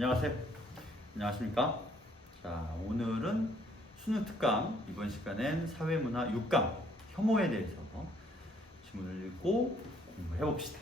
안녕하세요. 안녕하십니까? 자, 오늘은 수능 특강 이번 시간엔 사회문화 6강 혐오에 대해서 지문을 읽고 공부해 봅시다.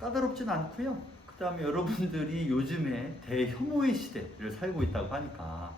까다롭진 않고요. 그 다음에 여러분들이 요즘에 대혐오의 시대를 살고 있다고 하니까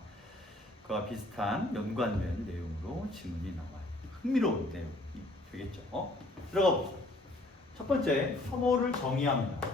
그와 비슷한 연관된 내용으로 지문이 나와요. 흥미로운 내용이 되겠죠. 들어가 봅시다. 첫 번째, 혐오를 정의합니다.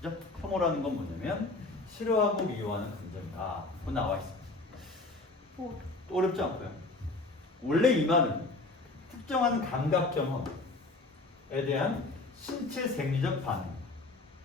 그죠? 혐오라는 건 뭐냐면 싫어하고 미워하는 감정이다. 그 나와 있습니다. 어렵지 않고요. 원래 이 말은 특정한 감각 경험에 대한 신체 생리적 반응.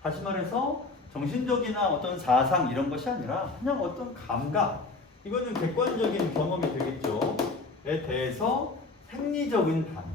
다시 말해서 정신적이나 어떤 사상 이런 것이 아니라 그냥 어떤 감각. 이거는 객관적인 경험이 되겠죠.에 대해서 생리적인 반응.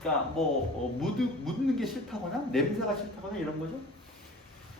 그러니까 묻는 게 싫다거나 냄새가 싫다거나 이런 거죠.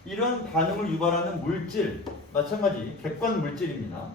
이런 반응을 유발하는 물질, 마찬가지 객관 물질입니다.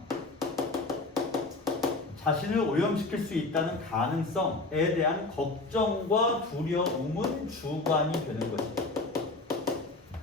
자신을 오염시킬 수 있다는 가능성에 대한 걱정과 두려움은 주관이 되는 것이죠.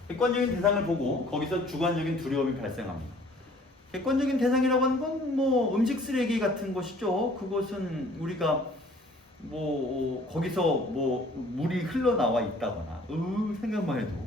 객관적인 대상을 보고 거기서 주관적인 두려움이 발생합니다. 객관적인 대상이라고 하는 건 음식 쓰레기 같은 것이죠. 그것은 우리가 거기서 물이 흘러나와 있다거나 생각만 해도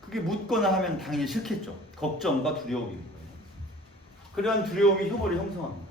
그게 묻거나 하면 당연히 싫겠죠. 걱정과 두려움인 거예요. 그러한 두려움이 혐오를 형성합니다.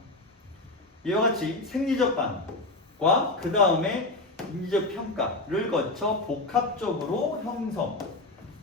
이와 같이 생리적 반응과 그 다음에 인지적 평가를 거쳐 복합적으로 형성.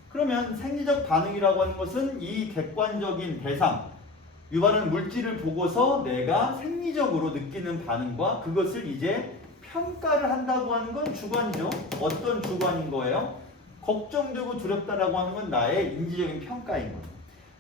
그러면 생리적 반응이라고 하는 것은 이 객관적인 대상, 유발하는 물질을 보고서 내가 생리적으로 느끼는 반응과 그것을 이제 평가를 한다고 하는 건 주관이죠. 어떤 주관인 거예요? 걱정되고 두렵다라고 하는 건 나의 인지적인 평가인 거예요.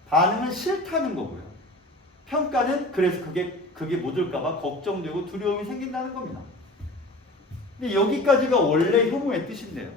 반응은 싫다는 거고요. 평가는 그래서 그게 못 올까봐 걱정되고 두려움이 생긴다는 겁니다. 근데 여기까지가 원래 혐오의 뜻인데요.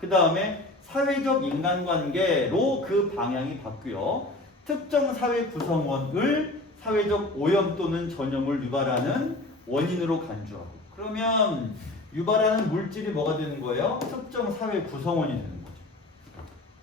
그 다음에 사회적 인간관계로 그 방향이 바뀌어 특정 사회 구성원을 사회적 오염 또는 전염을 유발하는 원인으로 간주하고 그러면 유발하는 물질이 뭐가 되는 거예요? 특정 사회 구성원이 되는 거죠.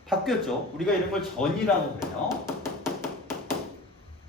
바뀌었죠. 우리가 이런 걸 전이라고 그래요.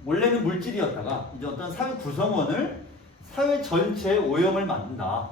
원래는 물질이었다가 이제 어떤 사회 구성원을 사회 전체에 오염을 만든다.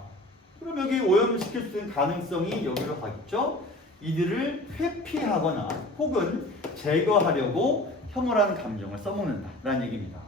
그럼 여기 오염시킬 수 있는 가능성이 여기로 가겠죠. 이들을 회피하거나 혹은 제거하려고 혐오라는 감정을 써먹는다라는 얘기입니다.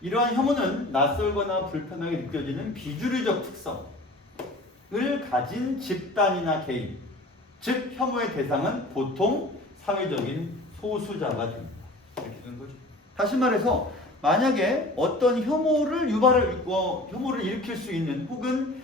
이러한 혐오는 낯설거나 불편하게 느껴지는 비주류적 특성을 가진 집단이나 개인, 즉 혐오의 대상은 보통 사회적인 소수자가 됩니다. 이렇게 되는 거죠. 다시 말해서 만약에 어떤 혐오를 일으킬 수 있는 혹은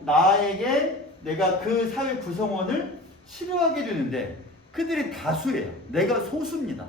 나에게 내가 그 사회 구성원을 싫어하게 되는데 그들이 다수예요. 내가 소수입니다.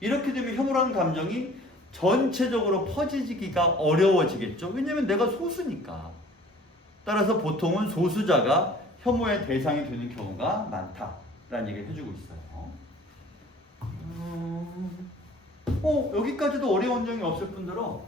이렇게 되면 혐오라는 감정이 전체적으로 퍼지기가 어려워지겠죠. 왜냐하면 내가 소수니까. 따라서 보통은 소수자가 혐오의 대상이 되는 경우가 많다라는 얘기를 해주고 있어요. 여기까지도 어려운 점이 없을 뿐더러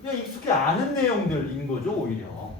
그냥 익숙히 아는 내용들인 거죠. 오히려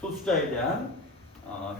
소수자에 대한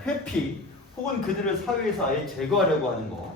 회피 혹은 그들을 사회에서 아예 제거하려고 하는 거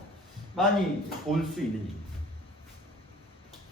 많이 볼 수 있는 일.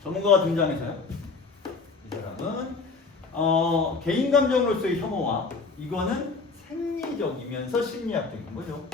전문가가 등장해서요. 이 사람은 개인 감정으로서의 혐오와 이거는 생리적이면서 심리학적인 거죠.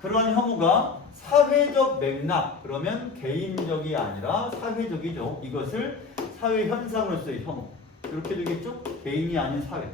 그런 혐오가 사회적 맥락, 그러면 개인적이 아니라 사회적이죠. 이것을 사회 현상으로서의 혐오. 이렇게 되겠죠? 개인이 아닌 사회.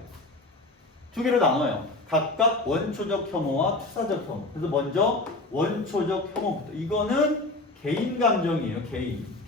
두 개로 나눠요. 각각 원초적 혐오와 투사적 혐오. 그래서 먼저 원초적 혐오부터. 이거는 개인 감정이에요.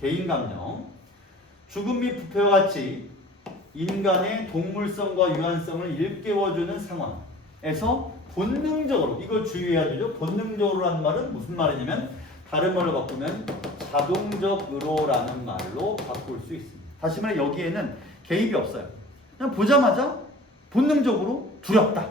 개인 감정. 죽음 및 부패와 같이 인간의 동물성과 유한성을 일깨워주는 상황에서 본능적으로, 이걸 주의해야 되죠. 본능적으로 라는 말은 무슨 말이냐면 다른 말로 바꾸면 자동적으로라는 말로 바꿀 수 있습니다. 다시 말해 여기에는 개입이 없어요. 그냥 보자마자 본능적으로 두렵다.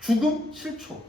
죽음 싫죠.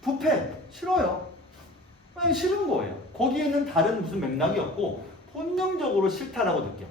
부패 싫어요. 그냥 싫은 거예요. 거기에는 다른 무슨 맥락이 없고 본능적으로 싫다라고 느껴.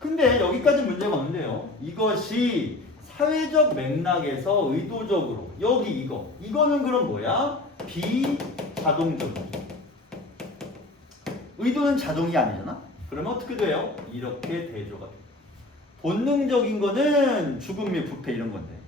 근데 여기까지 문제가 없는데요. 이것이 사회적 맥락에서 의도적으로 이거는 그럼 뭐야? 비자동적으로 의도는 자동이 아니잖아. 그러면 어떻게 돼요? 이렇게 대조가 돼요. 본능적인 거는 죽음 및 부패 이런 건데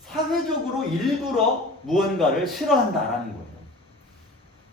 사회적으로 일부러 무언가를 싫어한다라는 거예요.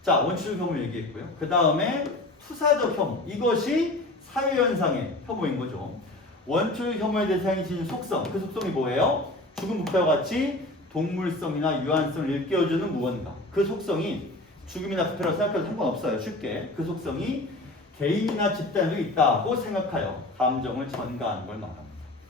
자, 원칙적 혐오 얘기했고요. 그 다음에 투사적 혐오. 이것이 사회현상의 혐오인 거죠. 원칙적 혐오의 대상이 지닌 속성. 그 속성이 뭐예요? 죽음, 부패와 같이 동물성이나 유한성을 일깨워주는 무언가. 그 속성이 죽음이나 부패라고 생각해도 상관없어요. 쉽게. 그 속성이 개인이나 집단에도 있다고 생각하여 감정을 전가하는 걸 말합니다.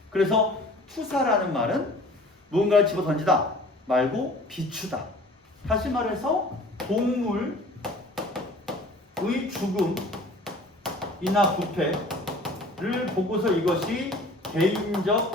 그래서 투사라는 말은 무언가를 집어 던지다 말고 비추다. 다시 말해서 동물의 죽음이나 부패를 보고서 이것이 개인적이고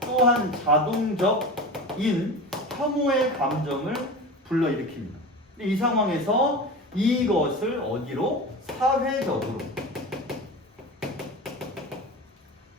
또한 자동적인 혐오의 감정을 불러일으킵니다. 이 상황에서 이것을 어디로? 사회적으로.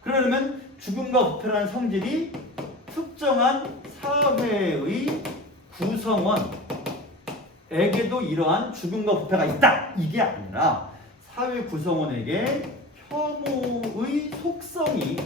그러려면 죽음과 부패라는 성질이 특정한 사회의 구성원에게도 이러한 죽음과 부패가 있다. 이게 아니라 사회 구성원에게 혐오의 속성이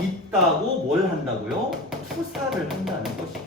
있다고 뭘 한다고요? 투사를 한다는 것이죠.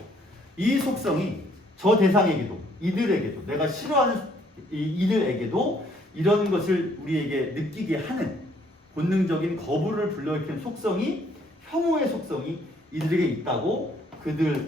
이 속성이 저 대상에게도 이들에게도 내가 싫어하는 이들에게도 이런 것을 우리에게 느끼게 하는 본능적인 거부를 불러일으키는 속성이 혐오의 속성이 이들에게 있다고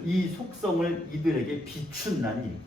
이 속성을 이들에게 비춘다는 얘기예요.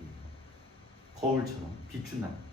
거울처럼 비춘다는 거죠.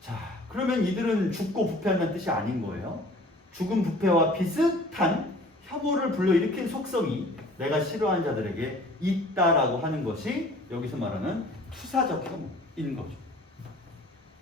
자, 그러면 이들은 죽고 부패한다는 뜻이 아닌 거예요. 죽음 부패와 비슷한 혐오를 불러일으킨 속성이 내가 싫어하는 자들에게 있다라고 하는 것이 여기서 말하는 투사적 혐오인 거죠.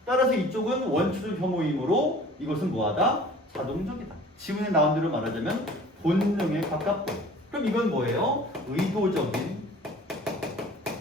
따라서 이쪽은 원초적 혐오이므로 이것은 뭐하다? 자동적이다. 지문에 나온 대로 말하자면 본능에 가깝고. 그럼 이건 뭐예요? 의도적인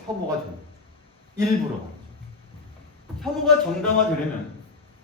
혐오가 됩니다. 일부러 말이죠. 혐오가 정당화되려면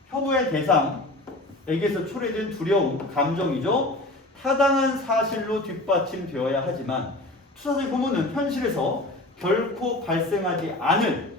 혐오의 대상에게서 초래된 두려움, 감정이죠. 타당한 사실로 뒷받침되어야 하지만 투사적 혐오는 현실에서 결코 발생하지 않을,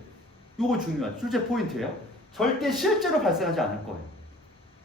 이거 중요한 출제 포인트예요. 절대 실제로 발생하지 않을 거예요.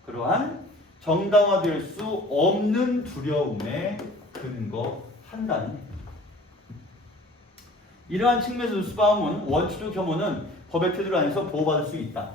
그러한 정당화될 수 없는 두려움에 근거한다는 얘기입니다. 이러한 측면에서 수바움은 원초적 혐오는 법의 테두리 안에서 보호받을 수 있다.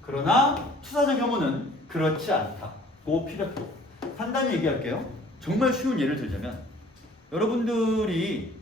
그러나 투사적 혐오는 그렇지 않다고 필요하고 간단히 얘기할게요. 정말 쉬운 예를 들자면 여러분들이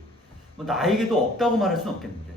나에게도 없다고 말할 수는 없겠는데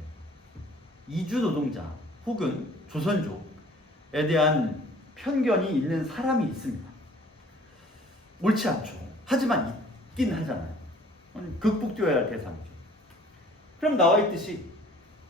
이주 노동자 혹은 조선족에 대한 편견이 있는 사람이 있습니다. 옳지 않죠. 하지만 있긴 하잖아요. 극복되어야 할 대상이죠. 그럼 나와 있듯이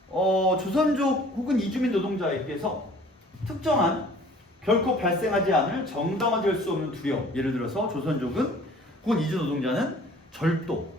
조선족 혹은 이주민 노동자에게서 특정한 결코 발생하지 않을 정당화될 수 없는 두려움, 예를 들어서 조선족은 혹은 이주 노동자는 절도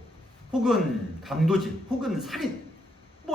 혹은 강도질 혹은 살인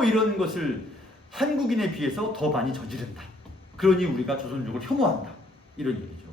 이런 것을 한국인에 비해서 더 많이 저지른다. 그러니 우리가 조선족을 혐오한다. 이런 얘기죠.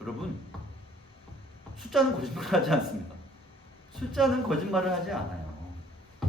여러분, 숫자는 거짓말하지 않습니다. 숫자는 거짓말을 하지 않아요.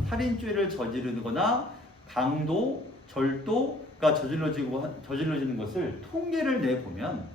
살인죄를 저지르거나 강도, 절도가 저질러지는 것을 통계를 내보면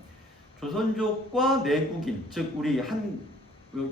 조선족과 내국인, 즉 우리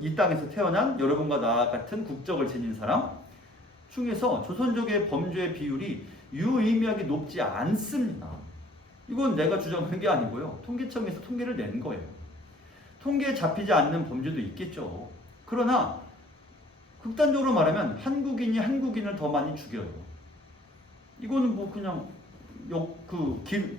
이 땅에서 태어난 여러분과 나 같은 국적을 지닌 사람 중에서 조선족의 범죄의 비율이 유의미하게 높지 않습니다. 이건 내가 주장한 게 아니고요. 통계청에서 통계를 낸 거예요. 통계에 잡히지 않는 범죄도 있겠죠. 그러나 극단적으로 말하면 한국인이 한국인을 더 많이 죽여요. 이거는 그냥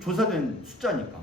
조사된 숫자니까.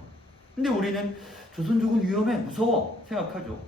근데 우리는 조선족은 위험해, 무서워 생각하죠.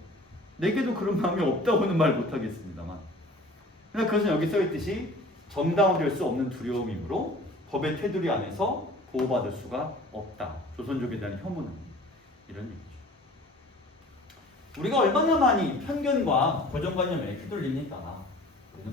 내게도 그런 마음이 없다고는 말 못하겠습니다만. 그러나 그것은 여기 써있듯이 정당화될 수 없는 두려움이므로 법의 테두리 안에서 보호받을 수가 없다. 조선족에 대한 혐오는 이런 얘기죠. 우리가 얼마나 많이 편견과 고정관념에 휘둘립니까?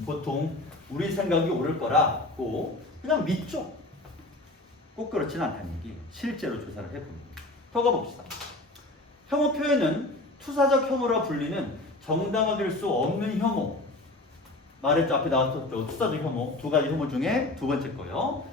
보통 우리 생각이 옳을 거라고 그냥 믿죠. 꼭 그렇지는 않다는 얘기예요. 실제로 조사를 해봅니다. 더 가봅시다. 혐오 표현은 투사적 혐오라 불리는 정당화될 수 없는 혐오. 말했죠. 앞에 나왔었죠. 투사적 혐오. 두 가지 혐오 중에 두 번째 거요.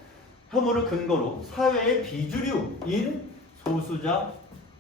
혐오를 근거로 사회의 비주류인 소수자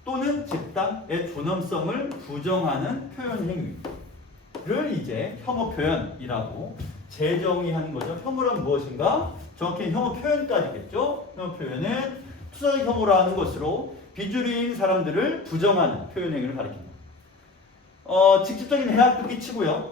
또는 집단의 존엄성을 부정하는 표현 행위를 이제 혐오 표현이라고 재정의하는 거죠. 혐오란 무엇인가? 정확히 혐오 표현까지겠죠. 혐오 표현은 투사적 혐오라는 것으로 비주류인 사람들을 부정하는 표현 행위를 가리킵니다. 직접적인 해악도 끼치고요.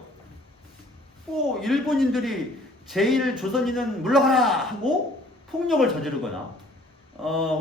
일본인들이 제1조선인은 물러가라 하고 폭력을 저지르거나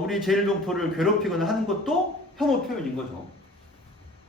우리 제1동포를 괴롭히거나 하는 것도 혐오 표현인 거죠.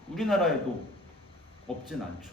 우리나라에도 없진 않죠.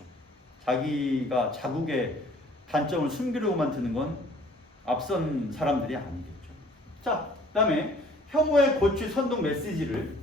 자기가 자국의 단점을 숨기려고만 드는 건 앞선 사람들이 아니겠죠. 자, 그 다음에 혐오의 고취 선동 메시지를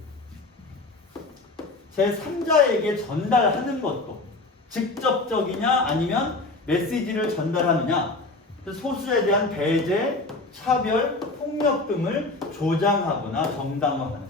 제3자에게 전달하는 것도 직접적이냐 아니면 메시지를 전달하느냐, 소수자에 대한 배제, 차별, 폭력 등을 조장하거나 정당화하는 것.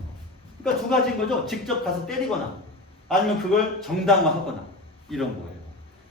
그러니까 두 가지인 거죠. 직접 가서 때리거나 아니면 그걸 정당화하거나 이런 거예요.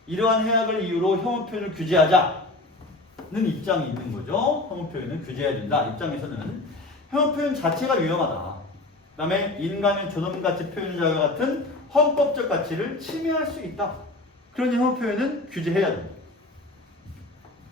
이러한 해악을 이유로 혐오 표현을 규제하자는 입장이 있는 거죠. 혐오 표현을 규제해야 된다. 입장에서는 혐오 표현 자체가 위험하다. 그 다음에 인간의 존엄가치 표현 자유와 같은 헌법적 가치를 침해할 수 있다. 그러니 혐오 표현은 규제해야 된다.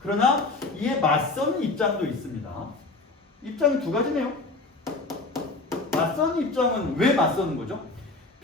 그러나 이에 맞서는 입장도 있습니다. 입장이 두 가지네요. 맞서는 입장은 왜 맞서는 거죠?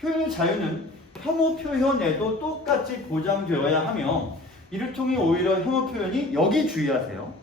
표현의 자유는 혐오 표현에도 똑같이 보장되어야 하며 이를 통해 오히려 혐오 표현이 여기 주의하세요.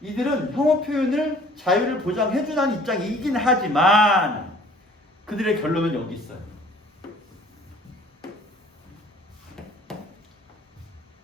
이들은 혐오 표현을 자유를 보장해주는 입장이긴 하지만 그들의 결론은 여기 있어요.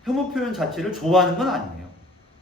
혐오 표현 자체를 좋아하는 건 아니에요.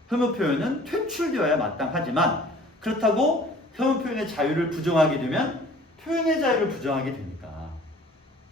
혐오 표현은 퇴출되어야 마땅하지만 그렇다고 혐오 표현의 자유를 부정하게 되면 표현의 자유를 부정하게 되니까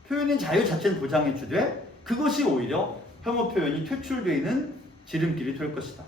표현의 자유 자체는 보장해주되 그것이 오히려 혐오 표현이 퇴출되는 지름길이 될 것이다.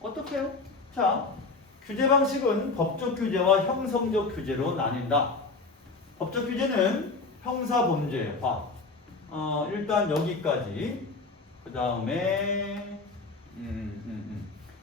어떻게요? 자, 규제 방식은 법적 규제와 형성적 규제로 나뉜다. 법적 규제는 형사범죄화. 일단 여기까지. 그 다음에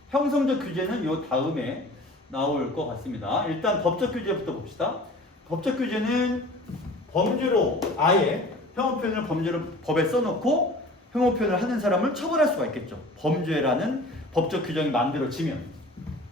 형성적 규제는 요 다음에 나올 것 같습니다. 일단 법적 규제부터 봅시다. 법적 규제는 범죄로 아예 혐오 표현을 범죄로 법에 써놓고 혐오 표현을 하는 사람을 처벌할 수가 있겠죠. 범죄라는 법적 규정이 만들어지면.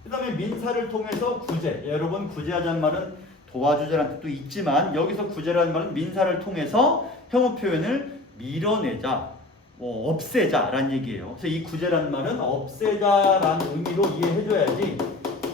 그 다음에 민사를 통해서 구제. 여러분 구제하자는 말은 도와주자라는 뜻도 있지만 여기서 구제라는 말은 민사를 통해서 혐오 표현을 밀어내자, 없애자라는 얘기예요. 그래서 이 구제라는 말은 없애자라는 의미로 이해해줘야지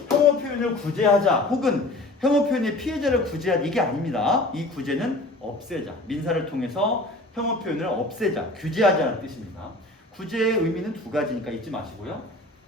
혐오 표현을 구제하자 혹은 혐오 표현의 피해자를 구제하자 이게 아닙니다. 이 구제는 없애자, 민사를 통해서 혐오 표현을 없애자, 규제하자는 뜻입니다. 구제의 의미는 두 가지니까 잊지 마시고요.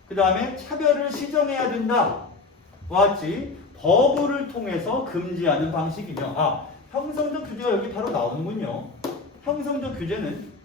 그 다음에 차별을 시정해야 된다. 와 같이 법을 통해서 금지하는 방식이며 형성적 규제가 여기 바로 나오는군요. 형성적 규제는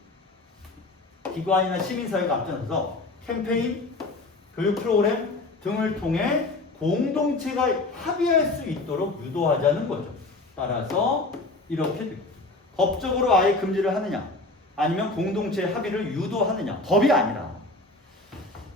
기관이나 시민사회가 앞장서서 캠페인, 교육 프로그램 등을 통해 공동체가 합의할 수 있도록 유도하자는 거죠. 따라서 이렇게 됩니다. 법적으로 아예 금지를 하느냐 아니면 공동체 합의를 유도하느냐 법이 아니라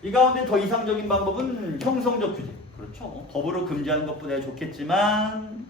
이 가운데 더 이상적인 방법은 형성적 규제. 그렇죠. 법으로 금지하는 것보다 좋겠지만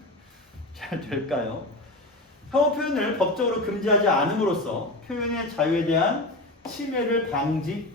잘 될까요? 혐오 표현을 법적으로 금지하지 않음으로써 표현의 자유에 대한 침해를 방지하는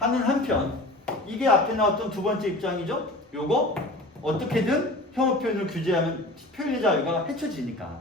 한편 이게 앞에 나왔던 두 번째 입장이죠. 요거 어떻게든 혐오 표현을 규제하면 표현의 자유가 해쳐지니까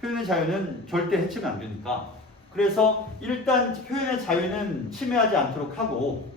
표현의 자유는 절대 해치면 안 되니까 그래서 일단 표현의 자유는 침해하지 않도록 하고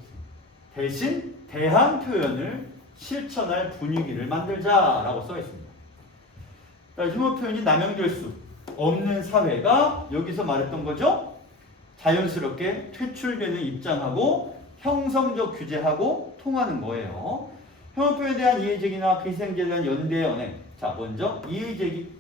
대신 대항 표현을 실천할 분위기를 만들자라고 써 있습니다. 혐오 표현이 남용될 수 없는 사회가 여기서 말했던 거죠. 자연스럽게 퇴출되는 입장하고 형성적 규제하고 통하는 거예요. 혐오 표현에 대한 이의제기나 희생제에 대한 연대 언행. 자, 먼저 이의제기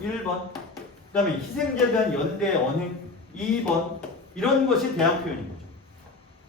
1번. 그 다음에 희생제에 대한 연대 언행 2번. 이런 것이 대항 표현인 거죠.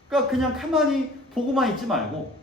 그러니까 그냥 가만히 보고만 있지 말고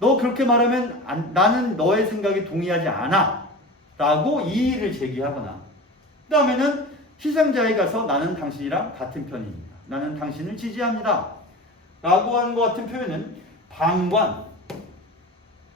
너 그렇게 말하면 나는 너의 생각에 동의하지 않아 라고 이의를 제기하거나 그 다음에는 희생자에 가서 나는 당신이랑 같은 편입니다. 나는 당신을 지지합니다. 라고 하는 것 같은 표현은 방관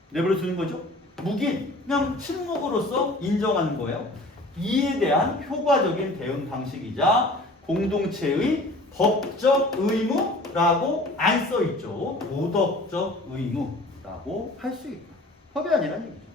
내버려 두는 거죠. 묵인, 그냥 침묵으로써 인정하는 거예요. 이에 대한 효과적인 대응 방식이자 공동체의 법적 의무라고 안 써있죠. 도덕적 의무라고 할 수 있다. 법이 아니란 얘기죠.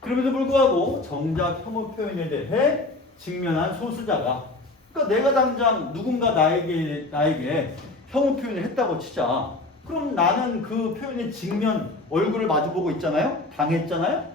그럼에도 불구하고 정작 혐오 표현에 대해 직면한 소수자가, 그러니까 내가 당장 누군가 나에게 혐오 표현을 했다고 치자. 그럼 나는 그 표현에 직면, 얼굴을 마주보고 있잖아요. 당했잖아요.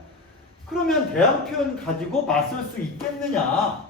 그러면 대항 표현 가지고 맞설 수 있겠느냐?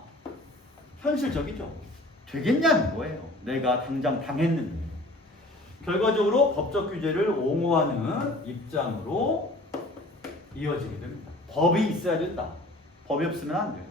현실적이죠. 되겠냐는 거예요. 내가 당장 당했는데. 결과적으로 법적 규제를 옹호하는 입장으로 이어지게 됩니다. 법이 있어야 된다. 법이 없으면 안 돼요.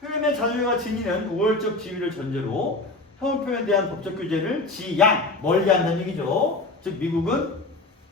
표현의 자유가 지니는 우월적 지위를 전제로 혐오 표현에 대한 법적 규제를 지양, 멀리한다는 얘기죠. 즉 미국은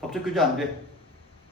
법적 규제 안 돼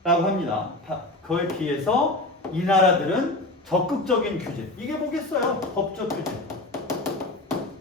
라고 합니다. 그에 비해서 이 나라들은 적극적인 규제, 이게 뭐겠어요? 법적 규제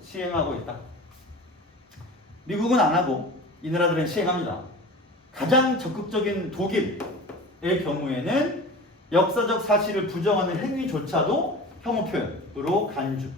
시행하고 있다. 미국은 안 하고 이 나라들은 시행합니다. 가장 적극적인 독일의 경우에는 역사적 사실을 부정하는 행위조차도 혐오 표현으로 간주.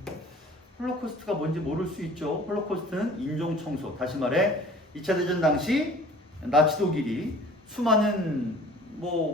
홀로코스트가 뭔지 모를 수 있죠. 홀로코스트는 인종청소, 다시 말해 2차 대전 당시 나치 독일이 수많은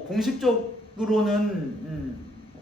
공식적으로는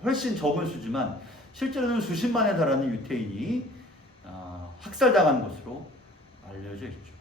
훨씬 적은 수지만 실제로는 수십만에 달하는 유태인이 학살당한 것으로 알려져 있죠.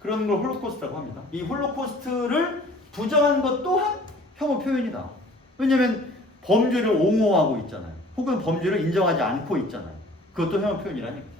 그런 걸 홀로코스트라고 합니다. 이 홀로코스트를 부정한 것 또한 혐오 표현이다. 왜냐하면 범죄를 옹호하고 있잖아요. 혹은 범죄를 인정하지 않고 있잖아요. 그것도 혐오 표현이라는 얘기죠.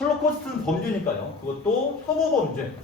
홀로코스트는 범죄니까요. 그것도 혐오 범죄.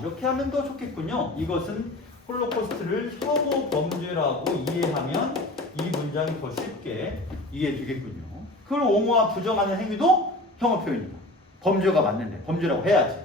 이렇게 하면 더 좋겠군요. 이것은 홀로코스트를 혐오 범죄라고 이해하면 이 문장이 더 쉽게 이해되겠군요. 그걸 옹호와 부정하는 행위도 혐오 표현이다. 범죄가 맞는데 범죄라고 해야지.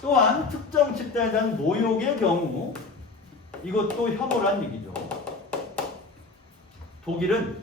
또한 특정 집단에 대한 모욕의 경우 이것도 혐오란 얘기죠. 독일은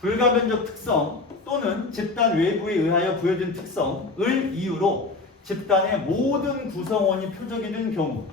불가변적 특성 또는 집단 외부에 의하여 부여된 특성을 이유로 집단의 모든 구성원이 표적이 된 경우,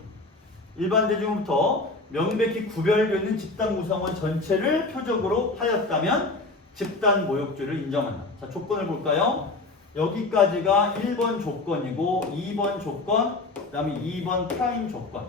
일반 대중부터 명백히 구별되는 집단 구성원 전체를 표적으로 하였다면 집단 모욕죄를 인정한다. 자, 조건을 볼까요? 여기까지가 1번 조건이고 2번 조건, 그 다음에 2번 프라임 조건.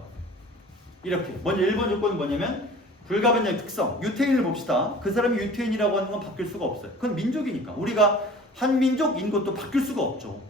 이렇게. 먼저 1번 조건은 뭐냐면 불가변적 특성. 유태인을 봅시다. 그 사람이 유태인이라고 하는 건 바뀔 수가 없어요. 그건 민족이니까. 우리가 한민족인 것도 바뀔 수가 없죠.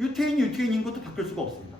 유태인이 유태인인 것도 바뀔 수가 없습니다.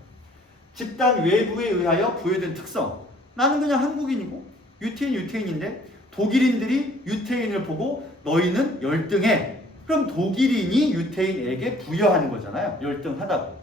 집단 외부에 의하여 부여된 특성. 나는 그냥 한국인이고 유태인인데 독일인들이 유태인을 보고 너희는 열등해. 그럼 독일인이 유태인에게 부여하는 거잖아요. 열등하다고.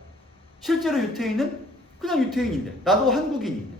실제로 유태인은 그냥 유태인인데 나도 한국인인데.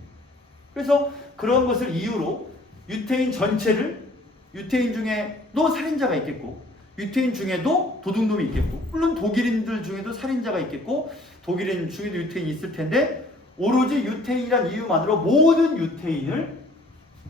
그래서 그런 것을 이유로 유태인 전체를, 유태인 중에도 살인자가 있겠고 유태인 중에도 도둑놈이 있겠고 물론 독일인들 중에도 살인자가 있겠고 독일인 중에도 유태인이 있을 텐데 오로지 유태인이란 이유만으로 모든 유태인을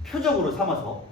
표적으로 삼아서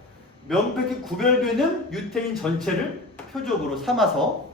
명백히 구별되는 유태인 전체를 표적으로 삼아서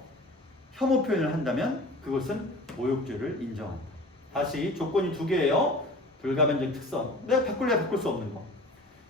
혐오 표현을 한다면 그것은 모욕죄를 인정한다. 다시 조건이 두 개예요. 불가변적 특성, 내가 바꿀래야 바꿀 수 없는 거.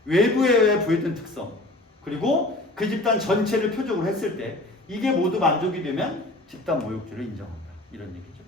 외부에 부여된 특성, 그리고 그 집단 전체를 표적으로 했을 때 이게 모두 만족이 되면 집단 모욕죄를 인정한다. 이런 얘기죠.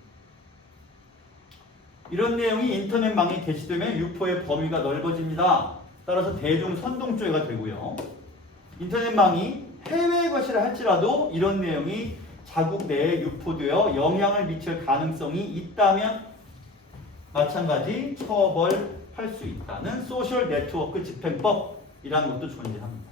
이런 내용이 인터넷망에 게시되면 유포의 범위가 넓어집니다. 따라서 대중 선동죄가 되고요. 인터넷망이 해외 것이라 할지라도 이런 내용이 자국 내에 유포되어 영향을 미칠 가능성이 있다면 마찬가지 처벌할 수 있다는 소셜 네트워크 집행법이라는 것도 존재합니다.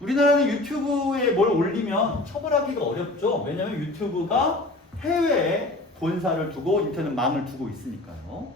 우리나라는 유튜브에 뭘 올리면 처벌하기가 어렵죠. 왜냐하면 유튜브가 해외에 본사를 두고 인터넷망을 두고 있으니까요.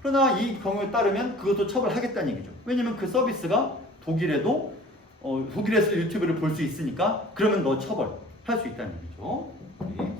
그러나 이 경우에 따르면 그것도 처벌하겠다는 얘기죠. 왜냐하면 그 서비스가 독일에도 독일에서 유튜브를 볼 수 있으니까 그러면 너 처벌할 수 있다는 얘기죠.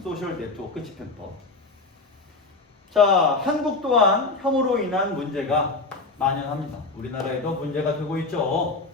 소셜 네트워크 집행법. 자, 한국 또한 혐오로 인한 문제가 만연합니다. 우리나라에도 문제가 되고 있죠.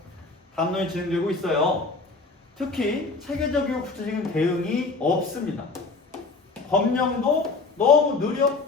담론이 진행되고 있어요. 특히 체계적이고 구체적인 대응이 없습니다. 법령도 너무 느려.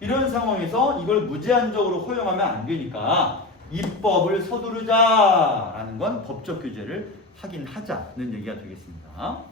이런 상황에서 이걸 무제한적으로 허용하면 안 되니까 입법을 서두르자라는 건 법적 규제를 확인하자는 얘기가 되겠습니다.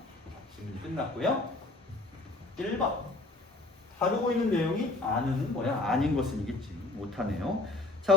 질문이 끝났고요. 1번. 다루고 있는 내용이 아는 뭐야? 아닌 것은이겠지. 못하네요. 자,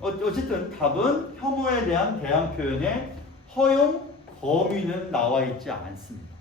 어쨌든 답은 혐오에 대한 대항 표현의 허용 범위는 나와 있지 않습니다.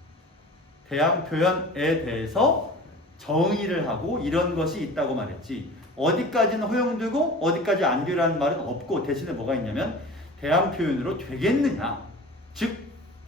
대항 표현에 대해서 정의를 하고 이런 것이 있다고 말했지, 어디까지는 허용되고 어디까지 안 되라는 말은 없고, 대신에 뭐가 있냐면 대항 표현으로 되겠느냐, 즉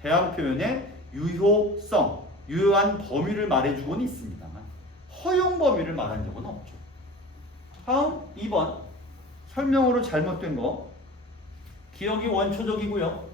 대항 표현의 유효성, 유효한 범위를 말해주고는 있습니다만 허용 범위를 말한 적은 없죠. 다음 2번. 설명으로 잘못된 거. 기억이 원초적이고요.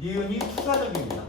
니은이 투사적입니다.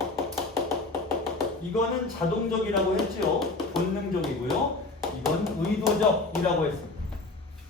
이거는 자동적이라고 했지요. 본능적이고요. 이건 의도적이라고 했습니다.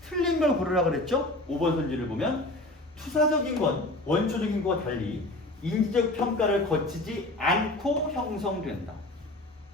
틀린 걸 고르라 그랬죠? 5번 선지를 보면 투사적인 건 원초적인 것과 달리 인지적 평가를 거치지 않고 형성된다.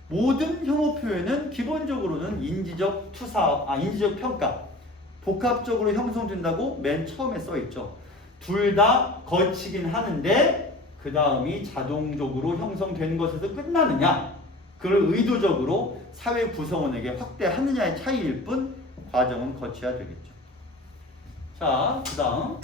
모든 혐오 표현은 기본적으로는 인지적 평가, 복합적으로 형성된다고 맨 처음에 써 있죠. 둘 다 거치긴 하는데 그 다음이 자동적으로 형성된 것에서 끝나느냐, 그걸 의도적으로 사회 구성원에게 확대하느냐의 차이일 뿐 과정은 거쳐야 되겠죠. 자, 그 다음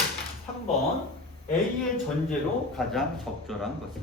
3번. A의 전제로 가장 적절한 것은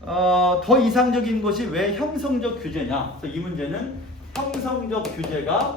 더 이상적인 것이 왜 형성적 규제냐. 그래서 이 문제는 형성적 규제가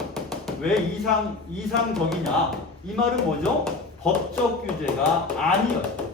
왜 이상적이냐, 이 말은 뭐죠? 법적 규제가 아니었어요.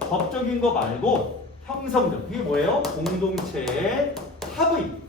법적인 거 말고 형성적, 이게 뭐예요? 공동체의 합의를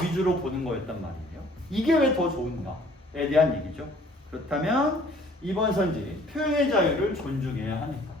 위주로 보는 거였단 말이에요. 이게 왜 더 좋은가에 대한 얘기죠. 그렇다면 2번 선지, 표현의 자유를 존중해야 하니까.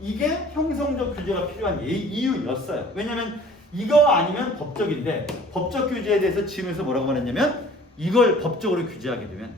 이게 형성적 규제가 필요한 이유였어요. 왜냐하면 이거 아니면 법적인데, 법적 규제에 대해서 지금에서 뭐라고 말했냐면 이걸 법적으로 규제하게 되면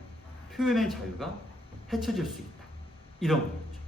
표현의 자유가 해쳐질 수 있다, 이런 거였죠.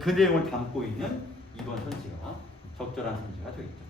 그 내용을 담고 있는 2번 선지가 적절한 선지가 되겠죠.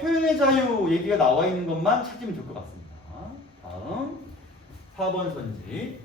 표현의 자유 얘기가 나와 있는 것만 찾으면 될 것 같습니다. 다음 4번 선지.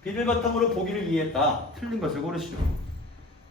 B를 바탕으로 보기를 이해했다. 틀린 것을 고르시오.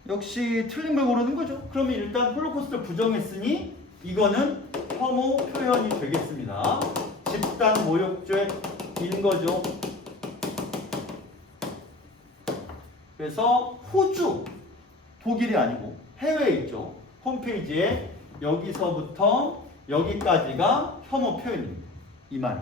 역시 틀린 걸 고르는 거죠. 그러면 일단 홀로코스트를 부정했으니 이거는 혐오 표현이 되겠습니다. 집단 모욕죄인 거죠. 그래서 호주, 독일이 아니고 해외에 있죠. 홈페이지에 여기서부터 여기까지가 혐오 표현입니다. 이 말이.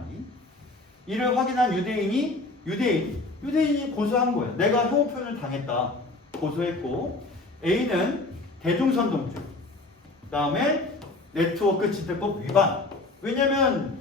이를 확인한 유대인이 고소한 거예요. 내가 혐오 표현을 당했다. 고소했고, A는 대중선동죄, 그 다음에 네트워크 집행법 위반. 왜냐면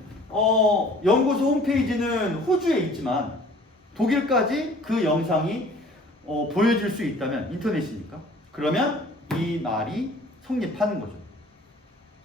연구소 홈페이지는 호주에 있지만 독일까지 그 영상이 보여줄 수 있다면, 인터넷이니까, 그러면 이 말이 성립하는 거죠.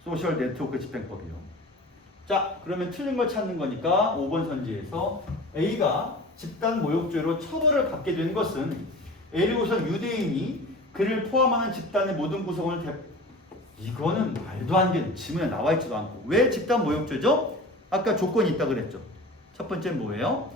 소셜 네트워크 집행법이요. 자, 그러면 틀린 걸 찾는 거니까 5번 선지에서 A가 집단 모욕죄로 처벌을 받게 된 것은 A를 고소한 유대인이 그를 포함하는 집단의 모든 구성원을 이거는 말도 안 되는, 지문에 나와 있지도 않고. 왜 집단 모욕죄죠? 아까 조건이 있다 그랬죠. 첫 번째는 뭐예요?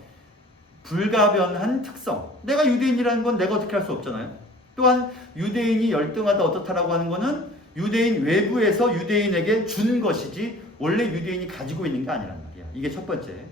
불가변한 특성. 내가 유대인이라는 건 내가 어떻게 할 수 없잖아요. 또한 유대인이 열등하다 어떻다라고 하는 거는 유대인 외부에서 유대인에게 준 것이지 원래 유대인이 가지고 있는 게 아니란 말이야. 이게 첫 번째.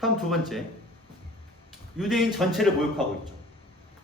다음 두 번째. 유대인 전체를 모욕하고 있죠.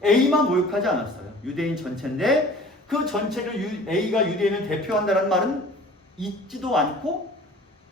A만 모욕하지 않았어요. 유대인 전체인데 그 전체를 A가 유대인을 대표한다는 말은 있지도 않고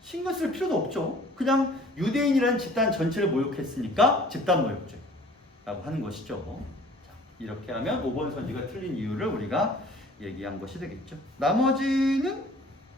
신경 쓸 필요도 없죠. 그냥 유대인이라는 집단 전체를 모욕했으니까 집단 모욕죄라고 하는 것이죠. 자, 이렇게 하면 5번 선지가 틀린 이유를 우리가 얘기한 것이 되겠죠. 나머지는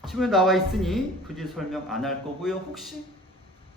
지금 나와 있으니 굳이 설명 안 할 거고요. 혹시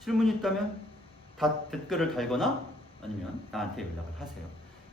질문이 있다면 댓글을 달거나 아니면 나한테 연락을 하세요.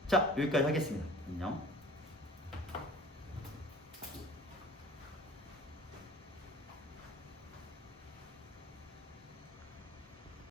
자, 여기까지 하겠습니다. 안녕.